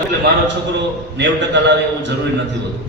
એટલે મારો છોકરો 90% લાવે એવું જરૂરી નથી હોતું,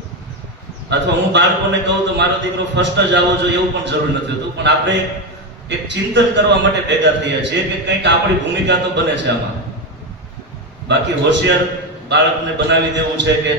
અથવા હું બાળકોને કહું તો મારો દીકરો ફર્સ્ટ જ આવવો જોઈએ એવું પણ જરૂરી નથી હોતું. પણ આપણે એક ચિંતન કરવા માટે ભેગા થયા છીએ કે કંઈક આપણી ભૂમિકા તો બને છે આમાં. બાકી હોશિયાર બાળકને બનાવી દેવું છે કે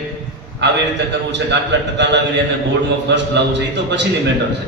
આવી રીતે કરવું છે કે આટલા ટકા લાવીને એને બોર્ડમાં ફર્સ્ટ લાવવું છે, એ તો પછીની મેટર છે.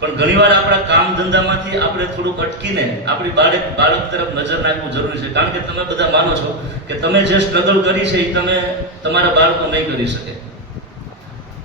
પણ ઘણીવાર આપણા કામ ધંધામાંથી આપણે થોડુંક અટકીને આપણી બાળક તરફ નજર નાખવું જરૂરી છે. કારણ કે તમે બધા માનો છો કે તમે જે સ્ટ્રગલ કરી છે એ તમે તમારા બાળકો નહીં કરી શકે.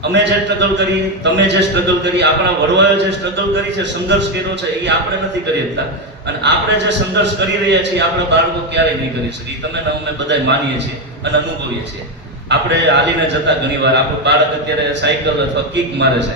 અમે જે સ્ટ્રગલ કરી, તમે જે સ્ટ્રગલ કરી, આપણા વડવાઓએ જે સ્ટ્રગલ કરી છે, સંઘર્ષ કર્યો છે, એ આપણે નથી કરી શકતા. અને આપણે જે સંઘર્ષ કરી રહ્યા છીએ આપણા બાળકો ક્યારેય નહીં કરી શકે. એ તમે અમે બધા માનીએ છીએ અને અનુભવીએ છીએ. આપણે હાલીને જતા ઘણીવાર આપણું બાળક અત્યારે સાયકલ અથવા કિક મારે છે,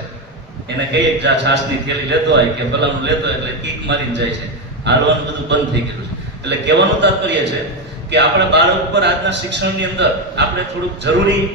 એને કહીએ કે છાસની થેલી લેતો હોય કે ફલાણું લેતો હોય એટલે કિક મારીને જાય છે, હાલવાનું બધું બંધ થઈ ગયું છે. એટલે કહેવાનું તાત્પર્ય છે કે આપણા બાળક પર આજના શિક્ષણની અંદર આપણે થોડુંક જરૂરી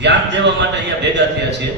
ધ્યાન દેવા માટે અહીંયા ભેગા થયા છીએ.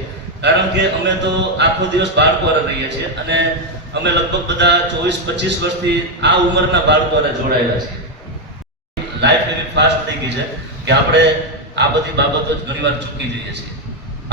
કારણ કે અમે તો આખો દિવસ બાળકો રહીએ છીએ અને અમે લગભગ બધા 24-25 વર્ષથી આ ઉંમરના બાળકો જોડાયેલા છીએ. લાઈફ એવી ફાસ્ટ થઈ ગઈ છે કે આપણે આ બધી બાબતો જ ઘણીવાર ચૂકી જઈએ છીએ.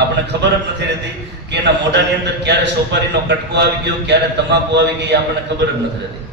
આપણને ખબર જ નથી રહેતી કે એના મોઢાની અંદર ક્યારે સોપારીનો કટકો આવી ગયો, ક્યારે તમાકુ આવી ગઈ, આપણને ખબર જ નથી રહેતી.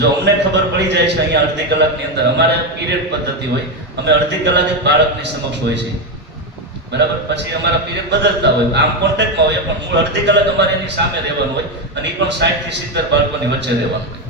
જો અમને ખબર પડી જાય છે અહીંયા અડધી કલાકની અંદર, અમારે પીરિયડ પદ્ધતિ હોય, અમે અડધી કલાક જ બાળકની સમક્ષ હોય છે, બરાબર. પછી અમારા પીરિયડ બદલતા હોય, આમ કોન્ટેક્ટમાં હોય, પણ મૂળ અડધી કલાક અમારે એની સામે રહેવાનું હોય અને એ પણ 60 થી 70 બાળકોની વચ્ચે રહેવાનું હોય.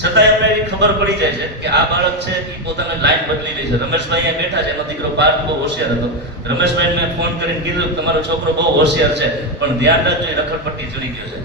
છતાંય અમને એવી ખબર પડી જાય છે કે આ બાળક છે એ પોતાની લાઈન બદલી લે છે. રમેશભાઈ અહીંયા બેઠા છે, એનો દીકરો પાર્થ બહુ હોશિયાર હતો. રમેશભાઈ મેં ફોન કરીને કીધું તમારો છોકરો બહુ હોશિયાર છે, પણ ધ્યાન રાખજો એ રખડપટ્ટી ચડી ગયો છે.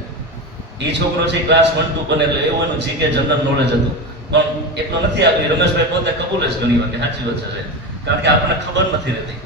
એ છોકરો છે ક્લાસ 1-2 બને એટલે એવું એનું જીકે જનરલ નોલેજ હતું, પણ એટલો નથી આપી. રમેશભાઈ પોતે કબૂલ જ ઘણી વાર સાચી વાત છે, કારણ કે આપણને ખબર નથી રહેતી.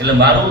એટલે મારું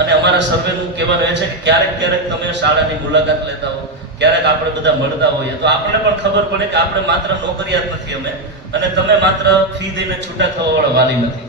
અને અમારા સર્વેનું કહેવાનું એ છે કે ક્યારેક તમે શાળાની મુલાકાત લેતા હો, ક્યારેક આપણે બધા મળતા હોઈએ તો આપણને પણ ખબર પડે કે આપણે માત્ર નોકરિયાત નથી અમે, અને તમે માત્ર ફી દઈને છૂટા થવા વાળા વાલી નથી.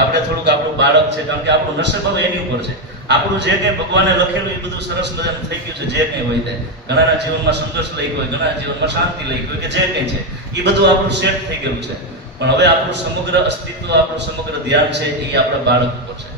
આપણે થોડુંક આપણું બાળક છે, કારણ કે આપણું નસીબ હવે એની ઉપર છે. આપણું જે કંઈ ભગવાને લખેલું એ બધું સરસ મજાનું થઈ ગયું છે. જે કંઈ હોય તે ઘણાના જીવનમાં સંઘર્ષ લઈ હોય, ઘણાના જીવનમાં શાંતિ લઈ હોય કે જે કંઈ છે એ બધું આપણું સેટ થઈ ગયું છે. પણ હવે આપણું સમગ્ર અસ્તિત્વ, આપણું સમગ્ર ધ્યાન છે એ આપણા બાળક ઉપર છે.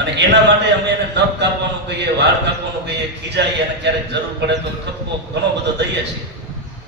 અને એના માટે અમે એને નખ કાપવાનું કહીએ, વાળ કાપવાનું કહીએ, ખીજાઈએ અને ક્યારેક જરૂર પડે તો ખપકો ઘણો બધો દઈએ છીએ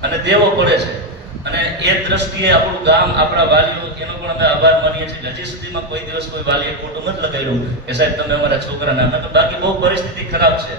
અને દેવો પડે છે. અને એ દ્રષ્ટિએ આપણું ગામ, આપણા વાલીઓ, એનો પણ અમે આભાર માનીએ છીએ. હજી સુધીમાં કોઈ દિવસ કોઈ વાલીએ ખોટું નથી લગાવ્યું કે સાહેબ તમે અમારા છોકરાના ના. બાકી બહુ પરિસ્થિતિ ખરાબ છે,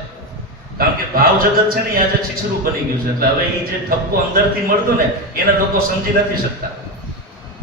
કારણ કે ભાવ જગત છે ને એ આજે છીછરું બની ગયું છે. એટલે હવે એ જે ઠપકો અંદરથી મળતો ને એને લોકો સમજી નથી શકતા.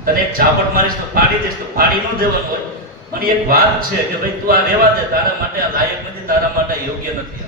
તને એક ઝાપટ મારીશ તો ફાડી દઈશ, તો ફાડી ન દેવાનું હોય, પણ એક વાત છે કે ભાઈ તું આ રહેવા દે, તારા માટે આ લાયક નથી, તારા માટે યોગ્ય નથી.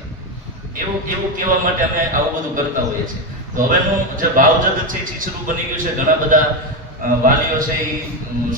એવું કહેવા માટે અમે આવું બધું કરતા હોઈએ છીએ. તો હવેનું જે ભાવ જગત છે એ છીછરું બની ગયું છે. ઘણા બધા વાલીઓ છે એ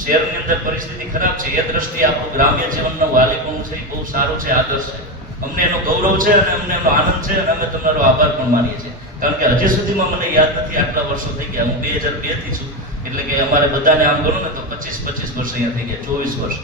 શહેરની અંદર પરિસ્થિતિ ખરાબ છે, એ દ્રષ્ટિએ આપણું ગ્રામ્ય જીવનનું વાલીપણું છે એ બહુ સારું છે, આદર્શ છે. અમને એનો ગૌરવ છે અને અમને એનો આનંદ છે અને અમે તમારો આભાર પણ માનીએ છીએ. કારણ કે હજી સુધીમાં મને યાદ નથી, આટલા વર્ષો થઈ ગયા. હું 2002 થી છું, એટલે કે અમારે બધાને આમ ગણો ને તો 25 વર્ષ અહીંયા થઈ ગયા, 24 વર્ષ.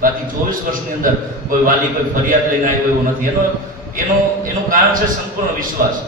બાકી 24 વર્ષની અંદર કોઈ વાલી કોઈ ફરિયાદ લઈને આવ્યો એવું નથી. એનું કારણ છે સંપૂર્ણ વિશ્વાસ.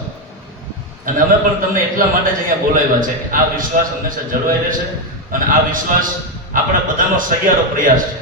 અને અમે પણ તમને એટલા માટે જ અહીંયા બોલાવ્યા છે કે આ વિશ્વાસ હંમેશા જળવાઈ રહેશે અને આ વિશ્વાસ આપણા બધાનો સહિયારો પ્રયાસ છે.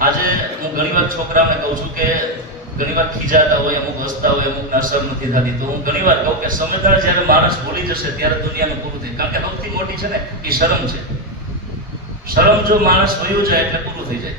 આજે હું ઘણીવાર છોકરાઓને કહું છું કે ઘણીવાર ખીજાતા હોય, અમુક હસતા હોય, અમુકને અસર નથી થતી, તો હું ઘણીવાર કહું કે સમજદાર જ્યારે માણસ ભૂલી જશે ત્યારે દુનિયાનું પૂરું થાય. કારણ કે સૌથી મોટી છે ને એ શરમ છે. શરમ જો માણસ વયું જાય એટલે પૂરું થઈ જાય.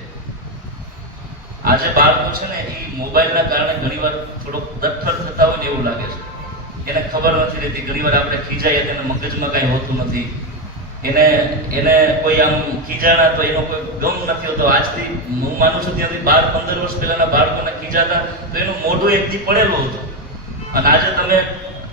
આજે બાળકો છે ને એ મોબાઈલના કારણે ઘણીવાર થોડોક દઠ્ઠર થતા હોય ને એવું લાગે છે. એને ખબર નથી રહેતી. ઘણીવાર આપણે ખીજાઈએ તેને મગજમાં કાંઈ હોતું નથી. એને કોઈ આમ ખીજાણા તો એનો કોઈ ગમ નથી હોતો. આજથી હું માનું છું ત્યાંથી 12-15 વર્ષ પહેલાના બાળકોને ખીજાતા તો એનું મોઢું એકથી પડેલું હતું. અને આજે તમે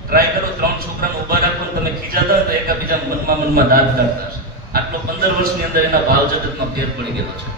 ટ્રાય કરો 3 છોકરાને ઊભા રાખો ને તમે ખીજાતા હોય તો એકાબીજા મનમાં દાંત કાઢતા હશે. આટલો 15 વર્ષની અંદર એના ભાવ જગતમાં ફેર પડી ગયેલો છે.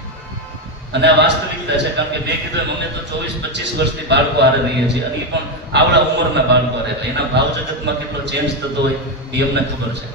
અને આ વાસ્તવિકતા છે. કારણ કે મેં કીધું અમે તો 24-25 વર્ષથી બાળકો હારે રહીએ છીએ અને એ પણ આવડા ઉંમરના બાળકો હારે, એટલે એના ભાવ જગતમાં કેટલો ચેન્જ થતો હોય એ અમને ખબર છે.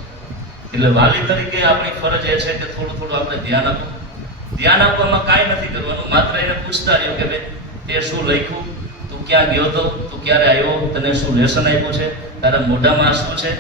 એટલે વાલી તરીકે આપણી ફરજ એ છે કે થોડું આપણે ધ્યાન આપવું. ધ્યાન આપવામાં કાંઈ નથી કરવાનું, માત્ર એને પૂછતા રહ્યો કે ભાઈ તે શું લખ્યું, તું ક્યાં ગયો હતો, તું ક્યારે આવ્યો, તને શું લેસન આપ્યું છે, તારા મોઢામાં શું છે,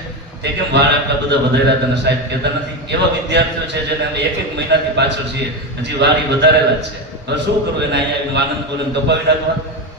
તે કેમ વાળ આટલા બધા વધાર્યા તને સાહેબ કહેતા નથી? એવા વિદ્યાર્થીઓ છે જેને અમે એક મહિનાથી પાછળ છીએ, હજી વાળ ઈ વધારેલા જ છે. હવે શું કરવું? એને અહીંયા આવીને આનંદ બોલીને કપાવી નાખવા?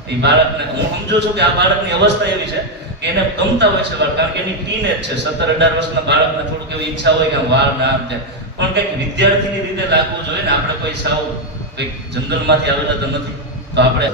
એ બાળકને હું સમજુ છું કે આ બાળકની અવસ્થા એવી છે કે એને ગમતા હોય છે વાળ, કારણ કે એની ટીનેજ છે. 17-18 વર્ષના બાળકને થોડુંક એવી ઈચ્છા હોય કે આમ વાળ ના આમ તેમ, પણ કંઈક વિદ્યાર્થીની રીતે લાગવું જોઈએ ને. આપણે કોઈ સાવ કંઈક જંગલમાંથી આવેલા તો નથી. તો આપણે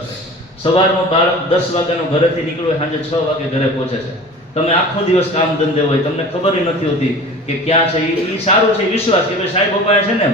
સવારમાં બાળક 10 વાગ્યાનો ઘરેથી નીકળ્યો, સાંજે 6 વાગે ઘરે પહોંચે છે. તમે આખો દિવસ કામ ધંધે હોય, તમને ખબર નથી હોતી કે ક્યાં છે. એ સારું છે, વિશ્વાસ કે ભાઈ સાહેબ પપ્પાએ છે ને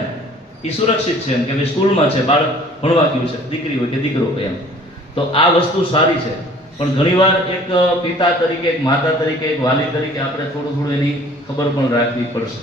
એ સુરક્ષિત છે, એમ કે ભાઈ સ્કૂલમાં છે, બાળક ભણવા ગયું છે, દીકરી હોય કે દીકરો હોય એમ. તો આ વસ્તુ સારી છે. પણ ઘણીવાર એક પિતા તરીકે, એક માતા તરીકે, એક વાલી તરીકે આપણે થોડું એની ખબર પણ રાખવી પડશે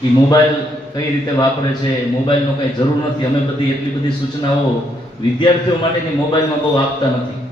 કે મોબાઈલ કઈ રીતે વાપરે છે. મોબાઈલનો કંઈ જરૂર નથી. અમે બધી એટલી બધી સૂચનાઓ વિદ્યાર્થીઓ માટેની મોબાઈલમાં બહુ આપતા નથી.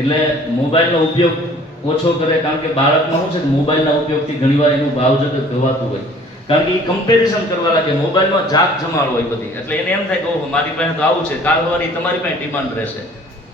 એટલે મોબાઈલનો ઉપયોગ ઓછો કરે, કારણ કે બાળકમાં શું છે કે મોબાઈલના ઉપયોગથી ઘણીવાર એનું ભાવ જગત ગવાતું હોય. કારણ કે એ કમ્પેરિઝન કરવા લાગે. મોબાઈલમાં જાગ જમાડ હોય બધી, એટલે એને એમ થાય કે ઓહો મારી પાસે તો આવું છે, કાલ સવારે તમારી પાસે ડિમાન્ડ રહેશે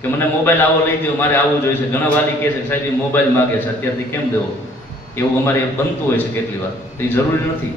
કે મને મોબાઈલ આવો લઈ દો, મારે આવું જોઈએ છે. ઘણા વાલી કહે છે સાહેબ એ મોબાઈલ માગે છે, અત્યારથી કેમ દેવો? એવું અમારે બનતું હોય છે કેટલી વાર. તો એ જરૂરી નથી.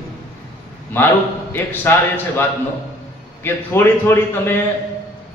મારું એક સાર એ છે વાતનો કે થોડી તમે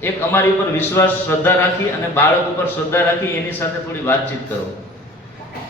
એક અમારી ઉપર વિશ્વાસ, શ્રદ્ધા રાખી અને બાળક ઉપર શ્રદ્ધા રાખી એની સાથે થોડી વાતચીત કરો.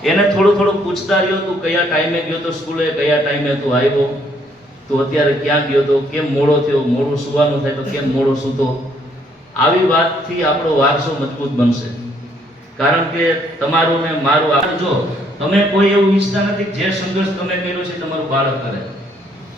એને થોડું પૂછતા રહ્યો, તું કયા ટાઈમે ગયો તો સ્કૂલે, કયા ટાઈમે તું આવ્યો, તું અત્યારે ક્યાં ગયો તો, કેમ મોડો થયો, મોડું સુવાનું થાય તો કેમ મોડો સૂતો. આવી વાતથી આપણો વારસો મજબૂત બનશે. કારણ કે તમારું ને મારું, જો તમે કોઈ એવું ઈચ્છતા નથી જે સંઘર્ષ તમે કર્યો છે તમારું બાળક કરે,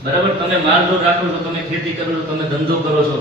બરાબર? તમે માલઢોર રાખો છો, તમે ખેતી કરો છો, તમે ધંધો કરો છો,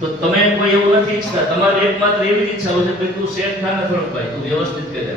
તો તમે કોઈ એવું નથી ઈચ્છતા. તમારી એકમાત્ર એવી ઈચ્છા હોય છે કે તું સેટ થા ને થોડુંક ભાઈ, તું વ્યવસ્થિત કરે.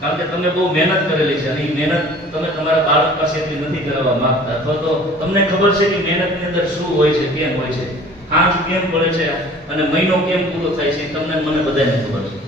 કારણ કે તમે બહુ મહેનત કરેલી છે અને એ મહેનત તમે તમારા બાળક પાસેથી નથી કરાવવા માંગતા, અથવા તો તમને ખબર છે કે મહેનતની અંદર શું હોય છે, કેમ હોય છે, આંચ કેમ પડે છે અને મહિનો કેમ પૂરો થાય છે, તમને મને બધાને ખબર છે.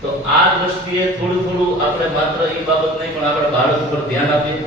તો આ દ્રષ્ટિએ થોડું આપણે માત્ર એ બાબત નહીં પણ આપણા બાળક ઉપર ધ્યાન આપીએ,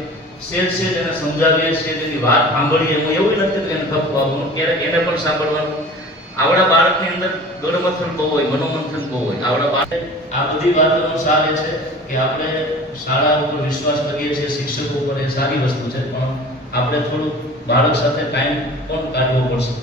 સેજ એને સમજાવીએ, એની વાત સાંભળીએ. હું એવું નથી કે એને ખપ આપવાનું, ક્યારેક એને પણ સાંભળવાનું. આવડા બાળકની અંદર ગળમથન બહુ હોય, મનોમંથન બહુ હોય. આવડા બાળક આ બધી વાતોનો સાર એ છે કે આપણે શાળા ઉપર વિશ્વાસ કરીએ છીએ, શિક્ષકો ઉપર, એ સારી વસ્તુ છે, પણ આપણે થોડું બાળક સાથે ટાઈમ પણ કાઢવો પડશે.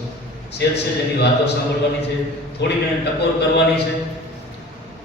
સેજ એની વાતો સાંભળવાની છે, થોડી ઘણી ટકોર કરવાની છે.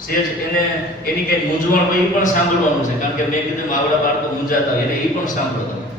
સેજ એને એની કંઈક મૂંઝવણ હોય એ પણ સાંભળવાનું છે, કારણ કે મેં કીધું આવડા બાળકો મૂંઝાતા હોય એને એ પણ સાંભળવાનું.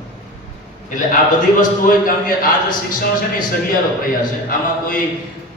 એટલે આ બધી વસ્તુ હોય, કારણ કે આ જે શિક્ષણ છે ને એ સહિયારો પ્રયાસ છે. આમાં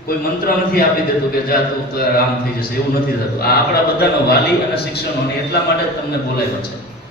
કોઈ મંત્ર નથી આપી દેતું કે જા તું આમ થઈ જશે, એવું નથી થતું. આ આપણા બધાનો વાલી અને શિક્ષણનો, એટલા માટે જ તમને બોલાવ્યો છે.